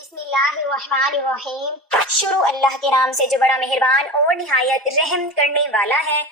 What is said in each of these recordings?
بسم اللہ الرحمن الرحیم۔ شروع اللہ کے نام سے جو بڑا مہربان اور نہایت رحم کرنے والا ہے۔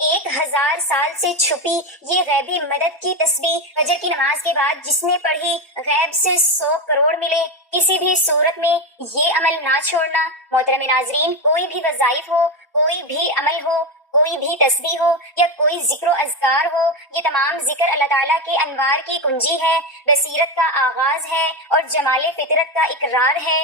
1000 سال سے چھپی یہ غیبی مدد کی تسبیح فجر کی نماز کے بعد جس نے پڑھی غیب سے 100 کروڑ ملے۔ کسی بھی صورت میں یہ عمل نہ چھوڑنا۔ محترم ناظرین، کوئی بھی وظائف ہو، کوئی بھی عمل ہو، کوئی بھی تسبیح ہو یا کوئی ذکر و اذکار ہو، یہ تمام ذکر اللہ تعالیٰ کے انوار کی کنجی ہے، بصیرت کا آغاز ہے اور جمال فطرت کا اقرار ہے۔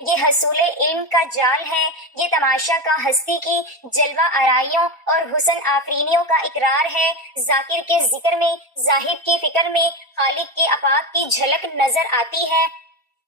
یہ حصول علم کا جال ہے، یہ تماشا کا ہستی کی جلوہ آرائیوں اور حسن آفرینیوں کا اقرار ہے۔ ذاکر کے ذکر میں، زاہد کی فکر میں خالق کے آفاق کی جھلک نظر آتی ہے۔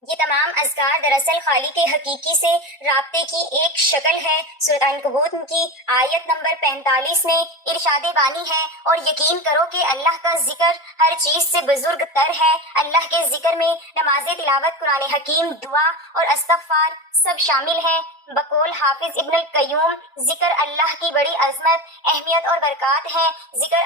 یہ تمام اذکار دراصل خالق حقیقی سے رابطے کی ایک شکل ہے۔ سورۃ عنکبوت کی آیت نمبر 45 میں ارشاد بانی ہے، اور یقین کرو کہ اللہ کا ذکر ہر چیز سے بزرگ تر ہے۔ اللہ کے ذکر میں نماز تلاوت، قرآن حکیم، دعا اور استغفار سب شامل ہیں۔ بقول حافظ ابن القیوم، ذکر اللہ کی بڑی عظمت، اہمیت اور برکات ہے۔ ذکر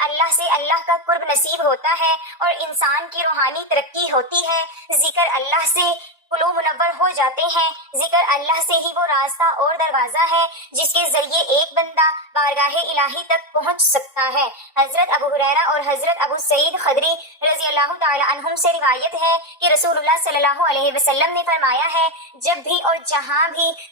اللہ سے اللہ کا قرب نصیب ہوتا ہے اور انسان کی روحانی ترقی ہوتی ہے۔ ذکر اللہ سے قلوب منور ہو جاتے ہیں۔ ذکر اللہ سے ہی وہ راستہ اور دروازہ ہے جس کے ذریعے ایک بندہ بارگاہ الہی تک پہنچ سکتا ہے۔ حضرت ابو ہریرہ اور حضرت ابو سعید خدری رضی اللہ تعالی عنہم سے روایت ہے کہ رسول اللہ صلی اللہ علیہ وسلم نے فرمایا ہے، جب بھی اور جہاں بھی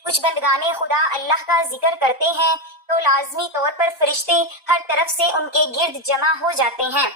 کچھ بندگان خدا اللہ کا ذکر کرتے ہیں تو لازمی طور پر فرشتے ہر طرف سے ان کے گرد جمع ہو جاتے ہیں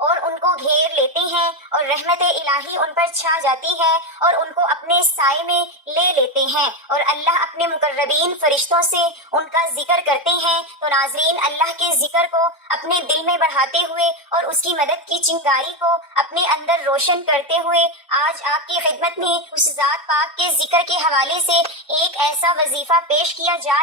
اور ان کو گھیر لیتے ہیں، اور رحمت الہی ان پر چھا جاتی ہے اور ان کو اپنے سائے میں لے لیتے ہیں، اور اللہ اپنے مقربین فرشتوں سے ان کا ذکر کرتے ہیں۔ تو ناظرین، اللہ کے ذکر کو اپنے دل میں بڑھاتے ہوئے اور اس کی مدد کی چنگاری کو اپنے اندر روشن کرتے ہوئے آج آپ کی خدمت میں اس ذات پاک کے ذکر کے حوالے سے ایک ایسا وظیفہ پیش کیا جا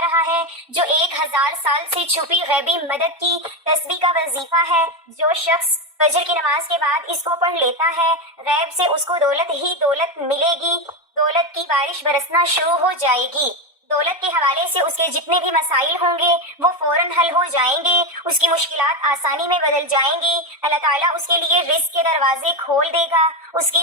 رہا ہے جو 1000 سال سے چھپی غیبی مدد کی تسبیح کا وظیفہ ہے۔ جو شخص فجر کی نماز کے بعد اس کو پڑھ لیتا ہے، غیب سے اس کو دولت ہی دولت ملے گی، دولت کی بارش برسنا شروع ہو جائے گی۔ دولت کے حوالے سے اس کے جتنے بھی مسائل ہوں گے وہ فوراً حل ہو جائیں گے، اس کی مشکلات آسانی میں بدل جائیں گی۔ اللہ تعالیٰ اس کے لیے رزق کے دروازے کھول دے گا، اس کی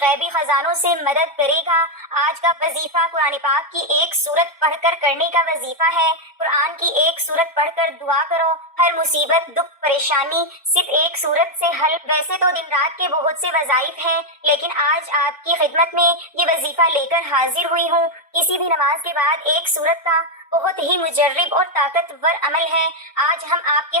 غیبی خزانوں سے مدد کرے گا۔ آج کا وظیفہ قرآن پاک کی ایک سورت پڑھ کر کرنے کا وظیفہ ہے۔ قرآن کی ایک سورت پڑھ کر دعا کرو، ہر مصیبت، دکھ، پریشانی صرف ایک سورت سے حل۔ ویسے تو دن رات کے بہت سے وظائف ہیں، لیکن آج آپ کی خدمت میں یہ وظیفہ لے کر حاضر ہوئی ہوں۔ کسی بھی نماز کے بعد ایک سورت کا بہت ہی مجرب اور طاقتور عمل ہے۔ آج ہم آپ کی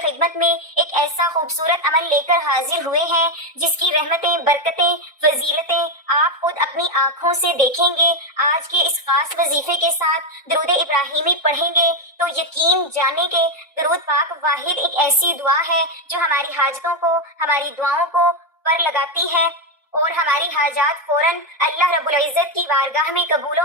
خدمت میں ایک ایسا خوبصورت عمل لے کر حاضر ہوئے ہیں جس کی رحمتیں، برکتیں، فضیلتیں آپ خود اپنی آنکھوں سے دیکھیں گے۔ آج کے اس خاص وظیفے کے ساتھ درود ابراہیمی پڑھیں گے تو یقین جانیں کہ درود پاک واحد ایک ایسی دعا ہے جو ہماری حاجتوں کو، ہماری دعاؤں کو پر لگاتی ہے اور ہماری حاجات فوراً اللہ رب العزت کی بارگاہ میں قبول و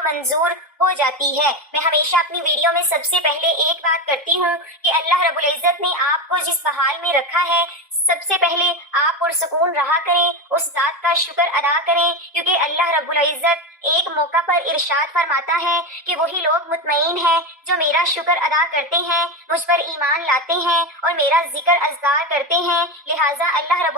منظور ہو جاتی ہے۔ میں ہمیشہ اپنی ویڈیو میں سب سے پہلے ایک بات کرتی ہوں کہ اللہ رب العزت نے آپ کو جس حال میں رکھا ہے، سب سے پہلے آپ پرسکون رہا کریں، اس ذات کا شکر ادا کریں، کیونکہ اللہ رب العزت ایک موقع پر ارشاد فرماتا ہے کہ وہی لوگ مطمئن ہیں جو میرا شکر ادا کرتے ہیں، مجھ پر ایمان لاتے ہیں اور میرا ذکر اذکار کرتے ہیں۔ لہٰذا اللہ رب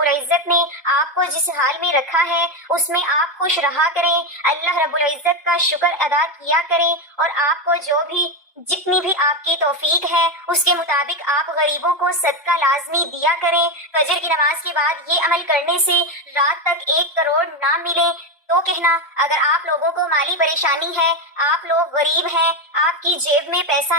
العزت نے آپ کو جس حال میں رکھا ہے اس میں آپ خوش رہا کریں، اللہ رب العزت کا شکر ادا کیا کریں، اور آپ کو جو بھی جتنی بھی آپ کی توفیق ہے اس کے مطابق آپ غریبوں کو صدقہ لازمی دیا کریں۔ فجر کی نماز کے بعد یہ عمل کرنے سے رات تک 1 کروڑ نہ ملے تو کہنا، اگر آپ لوگوں کو مالی پریشانی ہے، آپ لوگ غریب ہیں، آپ کی جیب میں پیسہ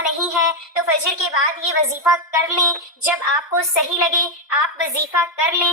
نہیں ہے، تو فجر کے بعد یہ وظیفہ کر لیں۔ جب آپ کو صحیح لگے آپ وظیفہ کر لیں۔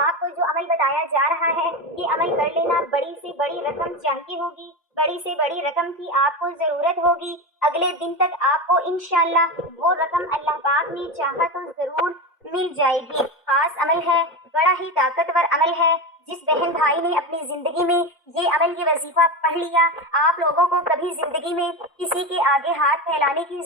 آپ کو جو عمل بتایا جا رہا ہے یہ عمل کر لینا، بڑی سے بڑی رقم چاہیے ہوگی، بڑی سے بڑی رقم کی آپ کو ضرورت ہوگی۔ اگلے دن تک آپ کو انشاءاللہ وہ رقم اللہ پاک نے چاہا تو ضرور مل جائے گی۔ خاص عمل ہے، بڑا ہی طاقتور عمل ہے۔ جس بہن بھائی نے اپنی زندگی میں یہ عمل، یہ وظیفہ پڑھ لیا، آپ لوگوں کو کبھی زندگی میں کسی کے آگے ہاتھ پھیلانے کی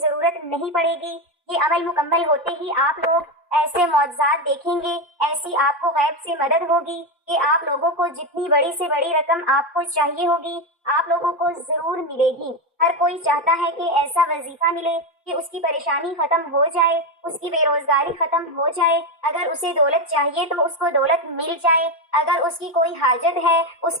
ضرورت نہیں پڑے گی۔ یہ عمل مکمل ہوتے ہی آپ لوگ ایسے معجزات دیکھیں گے، ایسی آپ کو غیب سے مدد ہوگی کہ آپ لوگوں کو جتنی بڑی سے بڑی رقم آپ کو چاہیے ہوگی آپ لوگوں کو ضرور ملے گی۔ ہر کوئی چاہتا ہے کہ ایسا وظیفہ ملے کہ اس کی پریشانی ختم ہو جائے، اس کی بے روزگاری ختم ہو جائے، اگر اسے دولت چاہیے تو اس کو دولت مل جائے، اگر اس کی کوئی حاجت ہے اس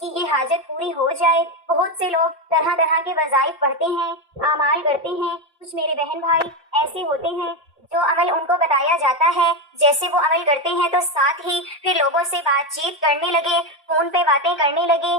کی یہ حاجت پوری ہو جائے۔ بہت سے لوگ طرح طرح کے وظائف پڑھتے ہیں، اعمال کرتے ہیں، کچھ میرے بہن بھائی ایسے ہوتے ہیں جو عمل ان کو بتایا جاتا ہے جیسے وہ عمل کرتے ہیں تو ساتھ ہی پھر لوگوں سے بات چیت کرنے لگے، فون پہ باتیں کرنے لگے۔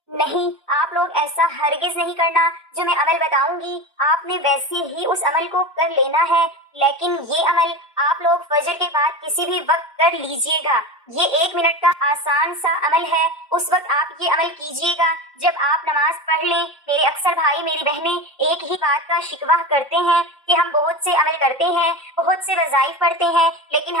نہیں، آپ لوگ ایسا ہرگز نہیں کرنا، جو میں عمل بتاؤں گی آپ نے ویسے ہی اس عمل کو کر لینا ہے، لیکن یہ عمل آپ لوگ فجر کے بعد کسی بھی وقت کر لیجئے گا۔ یہ 1 منٹ کا آسان سا عمل ہے، اس وقت آپ یہ عمل کیجئے گا جب آپ نماز پڑھ لیں۔ میرے اکثر بھائی میری بہنیں ایک ہی بات کا شکوہ کرتے ہیں کہ ہم بہت سے عمل کرتے ہیں، بہت سے وظائف پڑھتے ہیں، لیکن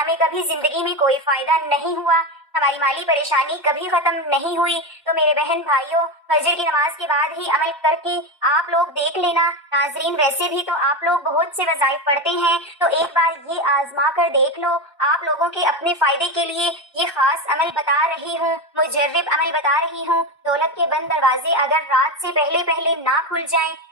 ہمیں کبھی زندگی میں کوئی فائدہ نہیں ہوا، ہماری مالی پریشانی کبھی ختم نہیں ہوئی۔ تو میرے بہن بھائیوں، فجر کی نماز کے بعد ہی عمل کر کے آپ لوگ دیکھ لینا۔ ناظرین، ویسے بھی تو آپ لوگ بہت سے وظائف پڑھتے ہیں، تو ایک بار یہ آزما کر دیکھ لو۔ آپ لوگوں کے اپنے فائدے کے لیے یہ خاص عمل بتا رہی ہوں، مجرب عمل بتا رہی ہوں۔ دولت کے بند دروازے اگر رات سے پہلے پہلے نہ کھل جائیں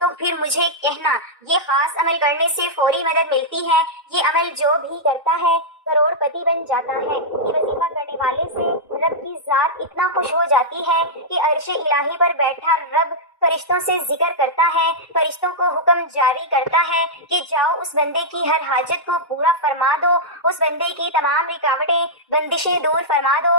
تو پھر مجھے کہنا، یہ خاص عمل کرنے سے فوری مدد ملتی ہے۔ یہ عمل جو بھی کرتا ہے کروڑ پتی بن جاتا ہے۔ یہ وظیفہ کرنے والے سے رب کی ذات اتنا خوش ہو جاتی ہے کہ عرش الہی پر بیٹھا رب فرشتوں سے ذکر کرتا ہے، فرشتوں کو حکم جاری کرتا ہے کہ جاؤ اس بندے کی ہر حاجت کو پورا فرما دو، اس بندے کی تمام رکاوٹیں بندشیں دور فرما دو۔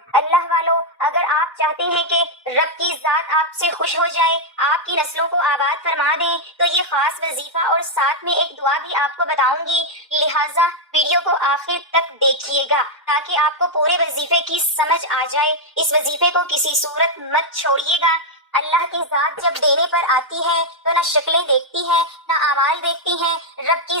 اللہ والو، اگر آپ چاہتے ہیں کہ رب کی ذات آپ سے خوش ہو جائے، آپ کی نسلوں کو آباد فرما دیں، تو یہ خاص وظیفہ اور ساتھ میں ایک دعا بھی آپ کو بتاؤں گی، لہٰذا ویڈیو کو آخر تک دیکھیے گا تاکہ آپ کو پورے وظیفے کی سمجھ آ جائے۔ اس وظیفے کو کسی صورت مت چھوڑیے گا۔ اللہ کی ذات جب دینے پر آتی ہے تو نہ شکلیں دیکھتی ہے نہ اعمال دیکھتی ہے۔ رب کی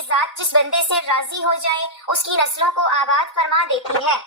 ذات جس بندے سے راضی ہو جائے اس کی نسلوں کو آباد فرما دیتی ہے۔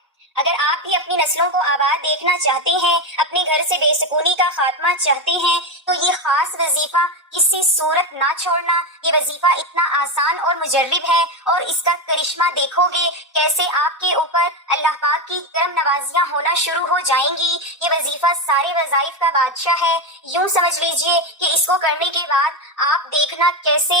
اگر آپ بھی اپنی نسلوں کو آباد دیکھنا چاہتے ہیں، اپنے گھر سے بے سکونی کا خاتمہ چاہتے ہیں، تو یہ خاص وظیفہ کسی صورت نہ چھوڑنا۔ یہ وظیفہ اتنا آسان اور مجرب ہے، اور اس کا کرشمہ دیکھو گے کیسے آپ کے اوپر اللہ پاک کی کرم نوازیاں ہونا شروع ہو جائیں گی۔ یہ وظیفہ سارے وظائف کا بادشاہ ہے۔ یوں سمجھ لیجئے کہ اس کو کرنے کے بعد آپ دیکھنا کیسے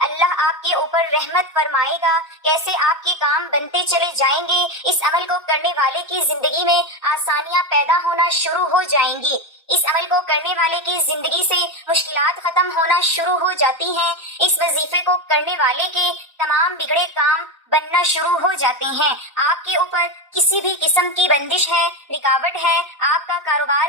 اللہ آپ کے اوپر رحمت فرمائے گا، کیسے آپ کے کام بنتے چلے جائیں گے۔ اس عمل کو کرنے والے کی زندگی میں آسانیاں پیدا ہونا شروع ہو جائیں گی۔ اس عمل کو کرنے والے کی زندگی سے مشکلات ختم ہونا شروع ہو جاتی ہیں۔ اس وظیفے کو کرنے والے کے تمام بگڑے کام بننا شروع ہو جاتے ہیں۔ آپ کے اوپر کسی بھی قسم کی بندش ہے، رکاوٹ ہے، آپ کا کاروبار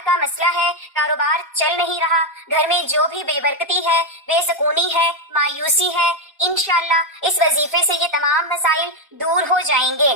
کا مسئلہ ہے، کاروبار چل نہیں رہا، گھر میں جو بھی بے برکتی ہے، بے سکونی ہے، مایوسی ہے، انشاءاللہ اس وظیفے سے یہ تمام مسائل دور ہو جائیں گے۔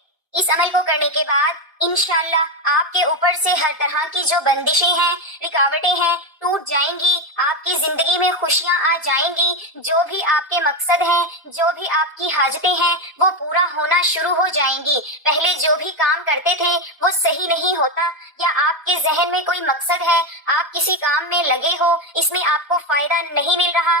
اس عمل کو کرنے کے بعد انشاءاللہ آپ کے اوپر سے ہر طرح کی جو بندشیں ہیں، رکاوٹیں ہیں، ٹوٹ جائیں گی۔ آپ کی زندگی میں خوشیاں آ جائیں گی۔ جو بھی آپ کے مقصد ہیں، جو بھی آپ کی حاجتیں ہیں، وہ پورا ہونا شروع ہو جائیں گی۔ پہلے جو بھی کام کرتے تھے وہ صحیح نہیں ہوتا، یا آپ کے ذہن میں کوئی مقصد ہے، آپ کسی کام میں لگے ہو، اس میں آپ کو فائدہ نہیں مل رہا،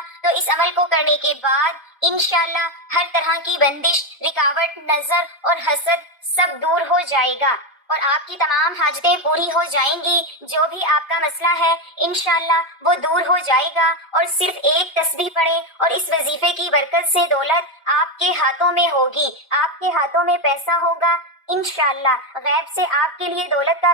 تو اس عمل کو کرنے کے بعد انشاءاللہ ہر طرح کی بندش، رکاوٹ، نظر اور حسد سب دور ہو جائے گا، اور آپ کی تمام حاجتیں پوری ہو جائیں گی۔ جو بھی آپ کا مسئلہ ہے انشاءاللہ وہ دور ہو جائے گا۔ اور صرف ایک تسبیح پڑھیں اور اس وظیفے کی برکت سے دولت آپ کے ہاتھوں میں ہوگی، آپ کے ہاتھوں میں پیسہ ہوگا، انشاءاللہ غیب سے آپ کے لیے دولت کا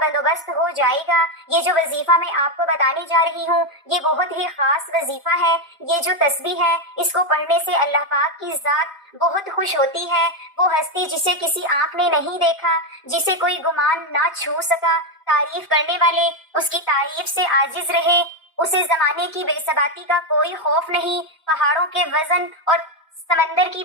بندوبست ہو جائے گا۔ یہ جو وظیفہ میں آپ کو بتانے جا رہی ہوں یہ بہت ہی خاص وظیفہ ہے۔ یہ جو تسبیح ہے اس کو پڑھنے سے اللہ پاک کی ذات بہت خوش ہوتی ہے۔ وہ ہستی جسے کسی آنکھ نے نہیں دیکھا، جسے کوئی گمان نہ چھو سکا، تعریف کرنے والے اس کی تعریف سے عاجز رہے، اسے زمانے کی بے ثباتی کا کوئی خوف نہیں، پہاڑوں کے وزن اور سمندر کی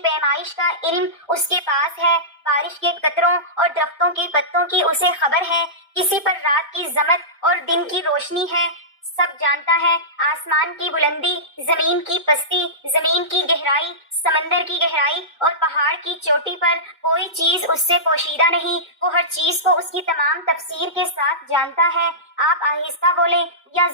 پیمائش کا علم اس کے پاس ہے، بارش کے قطروں اور درختوں کے پتوں کی اسے خبر ہے، کسی پر رات کی ظلمت اور دن کی روشنی ہے، سب جانتا ہے۔ آسمان کی بلندی، زمین کی پستی، زمین کی گہرائی، سمندر کی گہرائی اور پہاڑ کی چوٹی پر کوئی چیز اس سے پوشیدہ نہیں، وہ ہر چیز کو اس کی تمام تفسیر کے ساتھ جانتا ہے۔ آپ آہستہ بولیں یا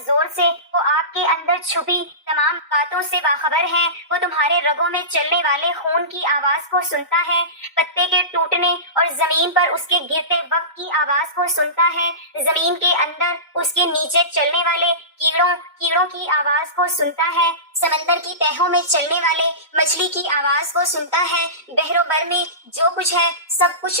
زور سے، وہ آپ کے اندر چھپی تمام باتوں سے باخبر ہے۔ وہ تمہارے رگوں میں چلنے والے خون کی آواز کو سنتا ہے، پتے کے ٹوٹنے اور زمین پر اس کے گرتے وقت کی آواز کو سنتا ہے، زمین کے اندر اس کے نیچے چلنے والے کیڑوں کی آواز کو سنتا ہے، سمندر کی تہوں میں چلنے والے مچھلی کی آواز کو سنتا ہے۔ بحر و بر میں جو کچھ ہے سب کچھ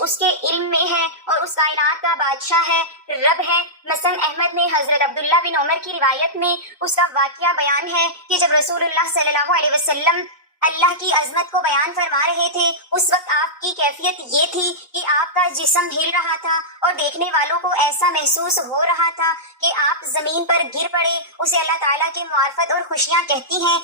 اس کے علم میں ہے اور اس کائنات کا بادشاہ ہے، رب ہے۔ مثلاً احمد نے حضرت عبداللہ بن عمر کی روایت میں اس کا واقعہ بیان ہے کہ جب رسول اللہ صلی اللہ علیہ وسلم اللہ کی عظمت کو بیان فرما رہے تھے، اس وقت آپ کی کیفیت یہ تھی کہ آپ کا جسم ہل رہا تھا اور دیکھنے والوں کو ایسا محسوس ہو رہا تھا کہ آپ زمین پر گر پڑے۔ اسے اللہ تعالیٰ کی معرفت اور خوشیاں کہتی ہیں۔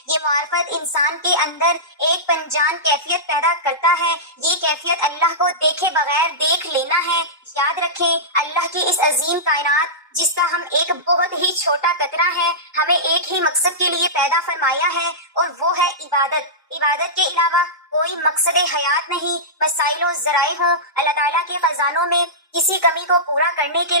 یہ معرفت انسان کے اندر ایک پنجان کیفیت پیدا کرتا ہے۔ یہ کیفیت اللہ کو دیکھے بغیر دیکھ لینا ہے۔ یاد رکھیں، اللہ کی اس عظیم کائنات جس کا ہم ایک بہت ہی چھوٹا قطرہ ہے، ہمیں ایک ہی مقصد کے لیے پیدا فرمایا ہے اور وہ ہے عبادت۔ عبادت کے علاوہ کوئی مقصد حیات نہیں۔ وسائل و ذرائع ہوں، اللہ تعالیٰ کے خزانوں میں کسی کمی کو پورا کرنے کے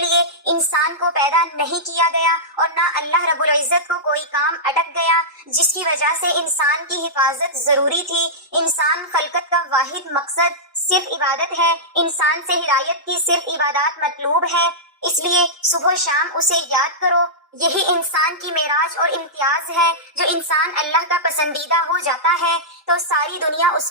لیے انسان کو پیدا نہیں کیا گیا، اور نہ اللہ رب العزت کو کوئی کام اٹک گیا جس کی وجہ سے انسان کی حفاظت ضروری تھی۔ انسان خلقت کا واحد مقصد صرف عبادت ہے۔ انسان سے ہدایت کی صرف عبادات مطلوب ہے، اس لیے صبح و شام اسے یاد کرو۔ یہی انسان کی معراج اور امتیاز ہے۔ جو انسان اللہ کا پسندیدہ ہو جاتا ہے تو ساری دنیا اس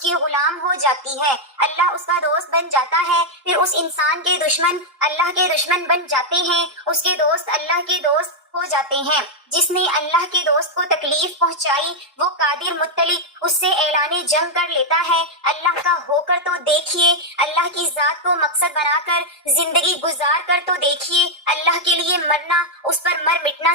کی غلام ہو جاتی ہے، اللہ اس کا دوست بن جاتا ہے۔ پھر اس انسان کے دشمن اللہ کے دشمن بن جاتے ہیں، اس کے دوست اللہ کے دوست ہو جاتے ہیں۔ جس نے اللہ کے دوست کو تکلیف پہنچائی وہ قادر مطلق اس سے اعلان جنگ کر لیتا ہے۔ اللہ کا ہو کر تو دیکھیے، اللہ کی ذات کو مقصد بنا کر زندگی گزار کر تو دیکھیے، اللہ کے لیے مرنا، اس پر مر مٹنا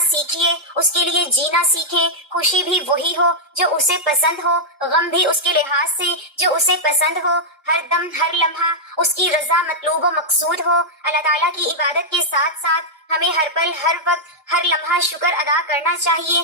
سیکھیے، اس کے لیے جینا سیکھیں۔ خوشی بھی وہی ہو جو اسے پسند ہو، غم بھی اس کے لحاظ سے جو اسے پسند ہو، ہر دم ہر لمحہ اس کی رضا مطلوب و مقصود ہو۔ اللہ تعالیٰ کی عبادت کے ساتھ ساتھ ہمیں ہر پل ہر وقت ہر لمحہ شکر ادا کرنا چاہیے۔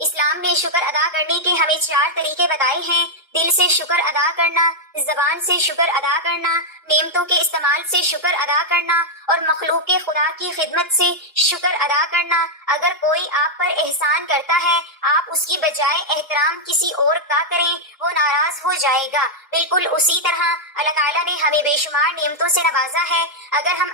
اسلام نے شکر ادا کرنے کے ہمیں 4 طریقے بتائے ہیں: دل سے شکر ادا کرنا، زبان سے شکر ادا کرنا، نعمتوں کے استعمال سے شکر ادا کرنا اور مخلوق خدا کی خدمت سے شکر ادا کرنا۔ اگر کوئی آپ پر احسان کرتا ہے، آپ اس کی بجائے احترام کسی اور کا کریں، وہ ناراض ہو جائے گا۔ بالکل اسی طرح اللہ تعالیٰ نے ہمیں بے شمار نعمتوں سے نوازا ہے، اگر ہم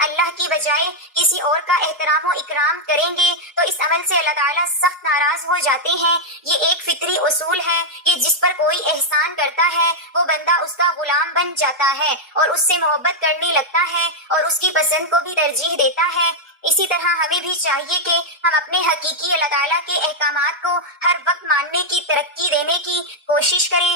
اللہ کی بجائے کسی اور کا احترام و اکرام کریں گے تو اس عمل سے اللہ تعالیٰ سخت ناراض ہو جاتے ہیں۔ یہ ایک فطری اصول ہے کہ جس پر کوئی احسان کرتا ہے وہ بندہ اس کا غلام بن جاتا ہے اور اس سے محبت کرنے لگتا ہے اور اس کی پسند کو بھی ترجیح دیتا ہے۔ اسی طرح ہمیں بھی چاہیے کہ ہم اپنے حقیقی اللہ تعالیٰ کے احکامات کو ہر وقت ماننے کی ترقی دینے کی کوشش کریں۔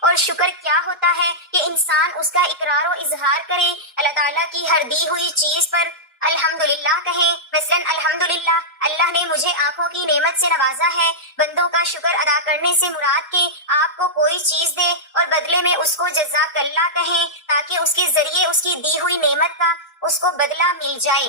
اور شکر کیا ہوتا ہے کہ انسان اس کا اقرار و اظہار کرے، اللہ تعالیٰ کی ہر دی ہوئی چیز پر الحمدللہ کہیں۔ مثلاً الحمدللہ، اللہ نے مجھے آنکھوں کی نعمت سے نوازا ہے۔ بندوں کا شکر ادا کرنے سے مراد کہ آپ کو کوئی چیز دے اور بدلے میں اس کو جزاک اللہ کہیں، تاکہ اس کے ذریعے اس کی دی ہوئی نعمت کا اس کو بدلہ مل جائے۔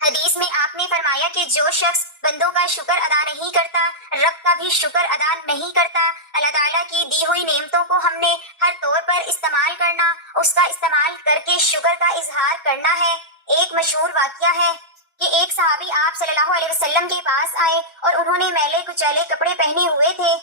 حدیث میں آپ نے فرمایا کہ جو شخص بندوں کا شکر ادا نہیں کرتا، رب کا بھی شکر ادا نہیں کرتا۔ اللہ تعالیٰ کی دی ہوئی نعمتوں کو ہم نے ہر طور پر استعمال کرنا، اس کا استعمال کر کے شکر کا اظہار کرنا ہے۔ ایک مشہور واقعہ ہے کہ ایک صحابی آپ صلی اللہ علیہ وسلم کے پاس آئے اور انہوں نے میلے کچیلے کپڑے پہنے ہوئے تھے،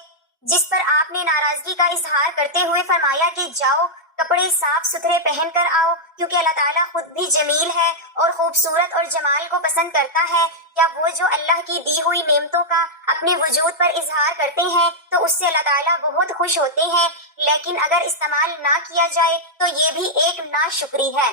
جس پر آپ نے ناراضگی کا اظہار کرتے ہوئے فرمایا کہ جاؤ کپڑے صاف ستھرے پہن کر آؤ، کیونکہ اللہ تعالیٰ خود بھی جمیل ہے اور خوبصورت اور جمال کو پسند کرتا ہے۔ کیا وہ جو اللہ کی دی ہوئی نعمتوں کا اپنے وجود پر اظہار کرتے ہیں تو اس سے اللہ تعالیٰ بہت خوش ہوتے ہیں، لیکن اگر استعمال نہ کیا جائے تو یہ بھی ایک ناشکری ہے۔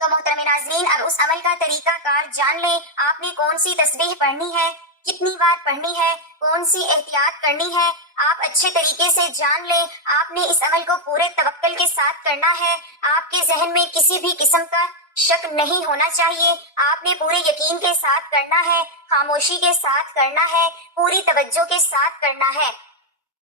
تو محترم ناظرین، اب اس عمل کا طریقہ کار جان لیں۔ آپ نے کون سی تسبیح پڑھنی ہے، کتنی بار پڑھنی ہے، کون سی احتیاط کرنی ہے، آپ اچھے طریقے سے جان لیں۔ آپ نے اس عمل کو پورے توکل کے ساتھ کرنا ہے۔ آپ کے ذہن میں کسی بھی قسم کا شک نہیں ہونا چاہیے۔ آپ نے پورے یقین کے ساتھ کرنا ہے، خاموشی کے ساتھ کرنا ہے، پوری توجہ کے ساتھ کرنا ہے۔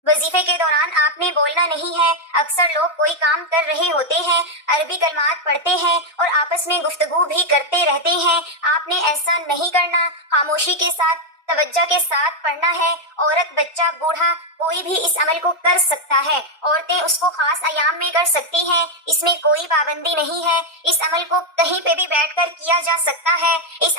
وظیفے کے دوران آپ نے بولنا نہیں ہے۔ اکثر لوگ کوئی کام کر رہے ہوتے ہیں، عربی کلمات پڑھتے ہیں اور آپس میں گفتگو بھی کرتے رہتے ہیں۔ آپ نے ایسا نہیں کرنا۔ خاموشی کے ساتھ توجہ کے ساتھ پڑھنا ہے۔ عورت، بچہ، بوڑھا کوئی بھی اس عمل کو کر سکتا ہے۔ عورتیں اس کو خاص ایام میں کر سکتی ہیں، اس میں کوئی پابندی نہیں ہے۔ اس عمل کو کہیں پہ بھی بیٹھ کر کیا جا سکتا ہے۔ اس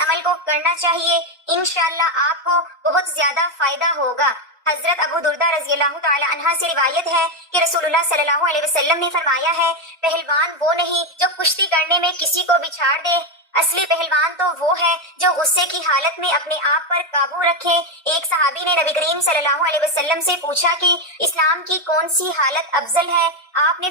عمل کو کرنا چاہیے، انشاءاللہ آپ کو بہت زیادہ فائدہ ہوگا۔ حضرت ابو دردہ رضی اللہ تعالی عنہ سے روایت ہے کہ رسول اللہ صلی اللہ علیہ وسلم نے فرمایا ہے، پہلوان وہ نہیں جو کشتی کرنے میں کسی کو بچھاڑ دے، اصلی پہلوان تو وہ ہے جو غصے کی حالت میں اپنے آپ پر قابو رکھے۔ ایک صحابی نے نبی کریم صلی اللہ علیہ وسلم سے پوچھا کہ اسلام کی کون سی حالت افضل ہے؟ آپ نے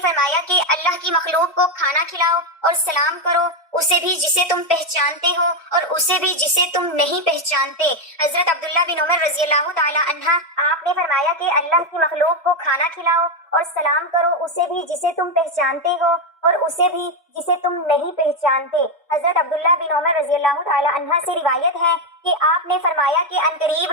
فرمایا کہ اللہ کی مخلوق کو کھانا کھلاؤ اور سلام کرو، اسے بھی جسے تم پہچانتے ہو اور اسے بھی جسے تم نہیں پہچانتے۔ حضرت عبداللہ بن عمر رضی اللہ تعالی عنہ، آپ نے فرمایا کہ اللہ کی مخلوق کو کھانا کھلاؤ اور سلام کرو، اسے بھی جسے تم پہچانتے ہو اور اسے بھی جسے تم نہیں پہچانتے۔ حضرت عبداللہ بن عمر رضی اللہ تعالی عنہ سے روایت ہے کہ آپ نے فرمایا کہ عنقریب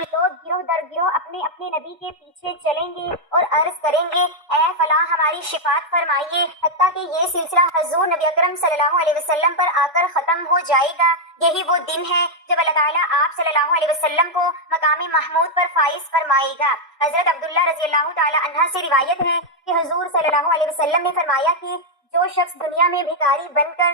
لوگ گروہ در گروہ اپنے اپنے نبی کے پیچھے چلیں گے اور عرض کریں گے، اے فلاں ہماری شفاعت فرمائیے، حتیٰ کہ یہ سلسلہ حضور نبی اکرم صلی اللہ علیہ وسلم پر آ کر ختم ہو جائے گا۔ یہی وہ دن ہے جب اللہ تعالیٰ آپ صلی اللہ علیہ وسلم کو مقام محمود پر فائز فرمائے گا۔ حضرت عبداللہ رضی اللہ تعالی عنہ سے روایت ہے کہ حضور صلی اللہ علیہ وسلم نے فرمایا کہ جو شخص دنیا میں بھکاری بن کر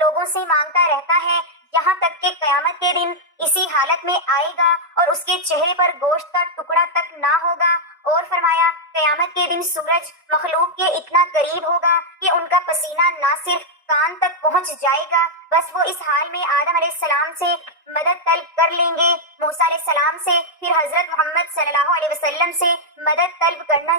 لوگوں سے مانگتا رہتا ہے، یہاں تک کہ قیامت کے دن اسی حالت میں آئے گا اور اس کے چہرے پر گوشت کا ٹکڑا تک نہ ہوگا۔ اور فرمایا قیامت کے دن سورج مخلوق کے اتنا قریب ہوگا کہ ان کا پسینہ نہ صرف کان تک پہنچ جائے گا، بس وہ اس حال میں آدم علیہ السلام سے مدد طلب کر لیں گے، موسیٰ علیہ السلام سے، پھر حضرت محمد صلی اللہ علیہ وسلم سے مدد طلب کرنا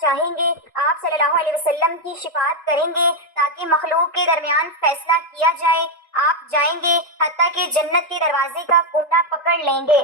چاہیں گے، آپ صلی اللہ علیہ وسلم کی شفاعت کریں گے تاکہ مخلوق کے درمیان فیصلہ کیا جائے۔ آپ جائیں گے حتیٰ کہ جنت کے دروازے کا کنڈا پکڑ لیں گے۔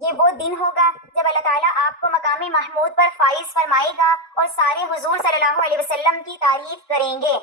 یہ وہ دن ہوگا جب اللہ تعالیٰ آپ کو مقام محمود پر فائز فرمائے گا اور سارے حضور صلی اللہ علیہ وسلم کی تعریف کریں گے۔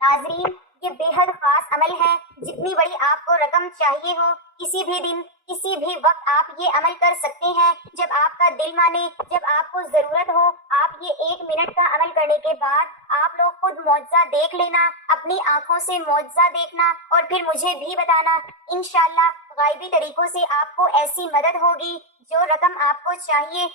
ناظرین، یہ بے حد خاص عمل ہے، جتنی بڑی آپ کو رقم چاہیے ہو، کسی بھی دن کسی بھی وقت آپ یہ عمل کر سکتے ہیں، جب آپ کا دل مانے، جب آپ کو ضرورت ہو۔ آپ یہ 1 منٹ کا عمل کرنے کے بعد آپ لوگ خود معجزہ دیکھ لینا، اپنی آنکھوں سے معجزہ دیکھنا اور پھر مجھے بھی بتانا۔ انشاءاللہ غائبی طریقوں سے آپ کو ایسی مدد ہوگی، جو رقم آپ کو چاہیے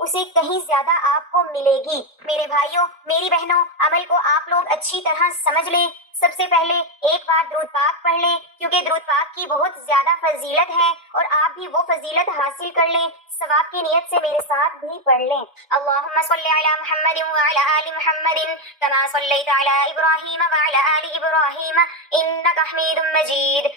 اسے کہیں زیادہ آپ کو ملے گی۔ میرے بھائیوں، میری بہنوں، عمل کو آپ لوگ اچھی طرح سمجھ لیں۔ سب سے پہلے ایک بار درود پاک پڑھ لیں، کیونکہ درود پاک کی بہت زیادہ فضیلت ہے اور آپ بھی وہ فضیلت حاصل کر لیں۔ ثواب کی نیت سے میرے ساتھ بھی پڑھ لیں۔ اللہم صلی علی محمد وعلی آل محمد کما صلیت علی ابراہیم وعلی آل ابراہیم انک حمید مجید۔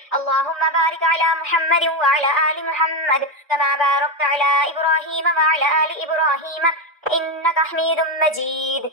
اللہم بارک علی محمد وعلی آل محمد کما بارکت علی ابراہیم وعلی آل ابراہیم انک حمید مجید۔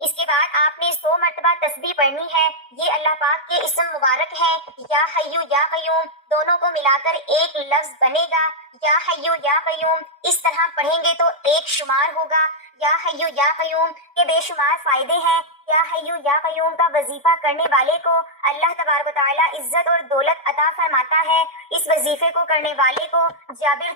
اس کے بعد آپ نے 100 مرتبہ تسبیح پڑھنی ہے۔ یہ اللہ پاک کے اسم مبارک ہے، یا حیو یا قیوم، دونوں کو ملا کر ایک لفظ بنے گا، یا حیو یا قیوم۔ اس طرح پڑھیں گے تو ایک شمار ہوگا، یا حیو یا قیوم کے بے شمار فائدے ہیں۔ یا حیو یا قیوم کا وظیفہ کرنے والے کو اللہ تبارک و تعالیٰ عزت اور دولت عطا فرماتا ہے۔ اس وظیفے کو کرنے والے کو جابر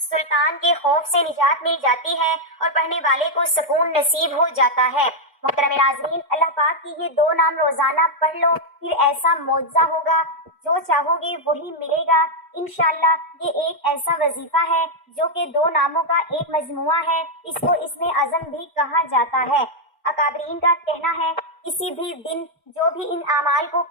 سلطان کے خوف سے نجات مل جاتی ہے اور پڑھنے والے کو سکون نصیب ہو جاتا ہے۔ محترم ناظرین، اللہ پاک کی یہ 2 نام روزانہ پڑھ لو، پھر ایسا معجزہ ہوگا، جو چاہو گے وہی ملے گا۔ انشاءاللہ یہ ایک ایسا وظیفہ ہے جو کہ 2 ناموں کا ایک مجموعہ ہے، اس کو اسم اعظم بھی کہا جاتا ہے۔ اکابرین کا کہنا ہے، کسی بھی دن جو بھی ان اعمال کو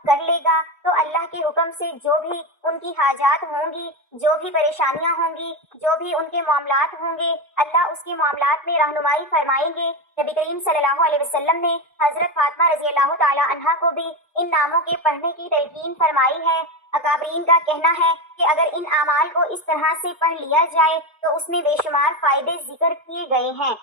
کر لے گا تو اللہ کے حکم سے جو بھی ان کی حاجات ہوں گی، جو بھی پریشانیاں ہوں گی، جو بھی ان کے معاملات ہوں گے، اللہ اس کے معاملات میں رہنمائی فرمائیں گے۔ نبی کریم صلی اللہ علیہ وسلم نے حضرت فاطمہ رضی اللہ تعالی عنہا کو بھی ان ناموں کے پڑھنے کی تلقین فرمائی ہے۔ اکابرین کا کہنا ہے کہ اگر ان اعمال کو اس طرح سے پڑھ لیا جائے تو اس میں بے شمار فائدے ذکر کیے گئے ہیں،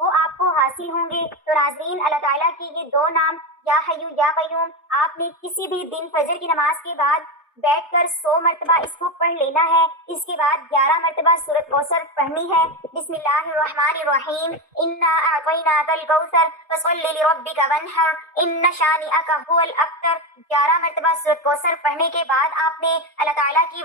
وہ آپ کو حاصل ہوں گے۔ تو ناظرین، اللہ تعالیٰ کے یہ 2 نام یا حیو یا قیوم آپ نے کسی بھی دن فجر کی نماز کے بعد بیٹھ کر 100 مرتبہ اس کو پڑھ لینا ہے۔ اس کے بعد 11 مرتبہ سورۃ کوثر پڑھنی ہے۔ بسم اللہ الرحمن الرحیم، انا اعطیناک الکوثر فصل لربک وانحر ان شانئک هو الابتر۔ 11 مرتبہ سورۃ کوثر پڑھنے کے بعد آپ نے اللہ تعالیٰ کی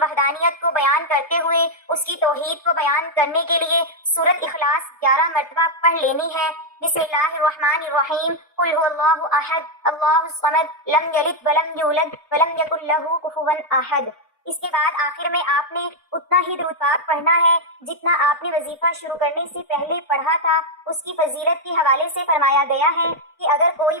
وحدانیت کو بیان کرتے ہوئے اس کی توحید کو بیان کرنے کے لیے سورۃ اخلاص 11 مرتبہ پڑھ لینی ہے۔ بسم اللہ الرحمن الرحیم، قل هو اللہ احد اللہ الصمد لم یلد ولم یولد ولم یکن لہ کفوا احد۔ اس کے بعد آخر میں آپ نے اتنا ہی درود پاک پڑھنا ہے جتنا آپ نے وظیفہ شروع کرنے سے پہلے پڑھا تھا۔ اس کی فضیلت کے حوالے سے فرمایا گیا ہے کہ اگر کوئی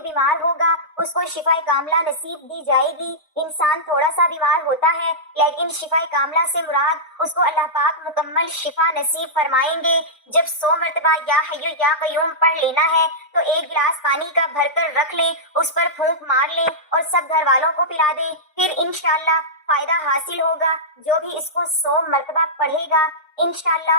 بیمار ہوگا اس کو شفا کاملہ نصیب دی جائے گی۔ انسان تھوڑا سا بیمار ہوتا ہے لیکن شفا کاملہ سے مراد اس کو اللہ پاک مکمل شفا نصیب فرمائیں گے۔ جب 100 مرتبہ یا حی یا قیوم پڑھ لینا ہے تو ایک گلاس پانی کا بھر کر رکھ لیں، اس پر پھونک مار لیں اور سب گھر والوں کو پلا دیں، پھر انشاءاللہ فائدہ حاصل ہوگا۔ جو بھی اس کو 100 مرتبہ پڑھے گا انشاءاللہ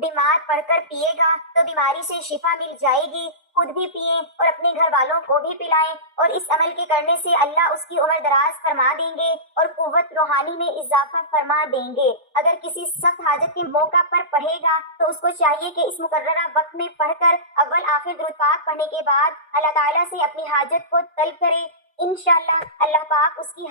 بیمار پڑھ کر پیے گا تو بیماری سے شفا مل جائے گی۔ خود بھی پئیں اور اپنے گھر والوں کو بھی پلائیں، اور اس عمل کے کرنے سے اللہ اس کی عمر دراز فرما دیں گے اور قوت روحانی میں اضافہ فرما دیں گے۔ اگر کسی سخت حاجت کے موقع پر پڑھے گا تو اس کو چاہیے کہ اس مقررہ وقت میں پڑھ کر اول آخر درود پاک پڑھنے کے بعد اللہ تعالیٰ سے اپنی حاجت کو طلب کرے۔ انشاءاللہ اللہ پاک اس کی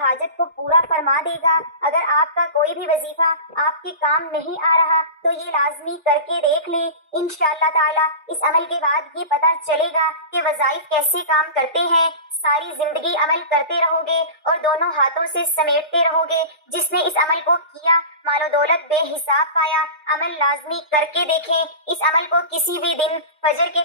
حاجت کو پورا فرما دے گا۔ اگر آپ کا کوئی بھی وظیفہ آپ کے کام نہیں آ رہا تو یہ لازمی کر کے دیکھ لیں، انشاءاللہ تعالیٰ اس عمل کے بعد یہ پتہ چلے گا کہ وظائف کیسے کام کرتے ہیں۔ ساری زندگی عمل کرتے رہو گے اور دونوں ہاتھوں سے سمیٹتے رہو گے۔ جس نے اس عمل کو کیا مال و دولت بے حساب پایا۔ عمل لازمی کر کے دیکھیں، اس عمل کو کسی بھی دن فجر کے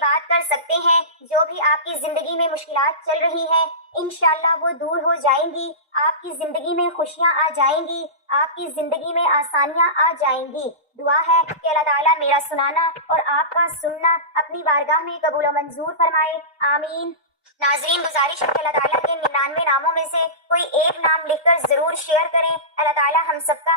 بعد کر سکتے ہیں۔ جو بھی آپ کی زندگی میں مشکلات چل رہی ہیں انشاءاللہ وہ دور ہو جائیں گی، آپ کی زندگی میں خوشیاں آ جائیں گی، آپ کی زندگی میں آسانیاں آ جائیں گی۔ دعا ہے کہ اللہ تعالیٰ میرا سنانا اور آپ کا سننا اپنی بارگاہ میں قبول و منظور فرمائے، آمین۔ ناظرین گزارش ہے کہ اللہ تعالیٰ کے 99 ناموں میں سے کوئی ایک نام لکھ کر ضرور شیئر کریں۔ اللہ تعالیٰ ہم سب کا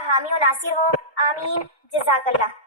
حامی و ناصر ہو، آمین۔ جزاک اللہ۔